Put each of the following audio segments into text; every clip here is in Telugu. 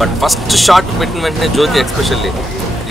బట్ ఫస్ట్ షాట్ పెట్టిన వెంటనే జ్యోతి ఎక్స్ప్రెషన్లీ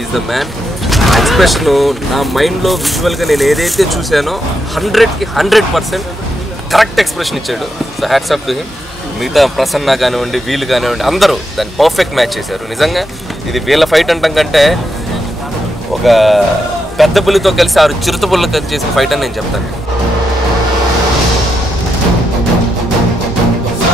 ఈజ్ ద మ్యాన్. ఎక్స్ప్రెషన్ నా మైండ్లో విజువల్గా నేను ఏదైతే చూశానో 100కి 100% కరెక్ట్ ఎక్స్ప్రెషన్ ఇచ్చాడు. So hats off to him. మిగతా ప్రసన్న కానివ్వండి, వీళ్ళు కానివ్వండి, అందరూ దాన్ని పర్ఫెక్ట్ మ్యాచ్ చేశారు. నిజంగా ఇది వీళ్ళ ఫైట్ అంటాం కంటే ఒక పెద్ద పులితో కలిసి 6 చిరుత పుల్ల చేసిన ఫైట్ అని నేను చెప్తాను.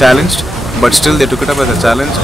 challenged, but still they took it up as a challenge.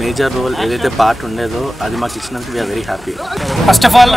Major role ఏదైతే పార్ట్ ఉండేదో అది మాకు ఇచ్చినందుకు we are very happy. First of all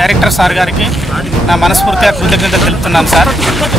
director sir గారికి నా మనస్ఫూర్తిగా కృతజ్ఞతలు తెలుపుతున్నాను సార్.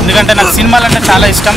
ఎందుకంటే నాకు సినిమాలు అంటే చాలా ఇష్టం.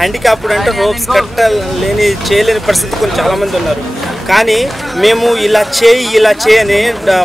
హ్యాండిక్యాప్డ్ అంటే రోప్స్ కట్టలేని చేయలేని పరిస్థితి కొన్ని చాలామంది ఉన్నారు. కానీ మేము ఇలా చేయి అని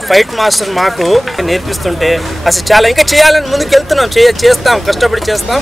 ఫైట్ మాస్టర్ మాకు నేర్పిస్తుంటే అసలు చాలా ఇంకా చేయాలని ముందుకు వెళ్తున్నాం. చేస్తాం, కష్టపడి చేస్తాం.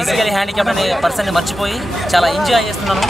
ఫిజికలీ హ్యాండిక్యాప్ అనే పర్సన్ని మర్చిపోయి చాలా ఎంజాయ్ చేస్తున్నాను.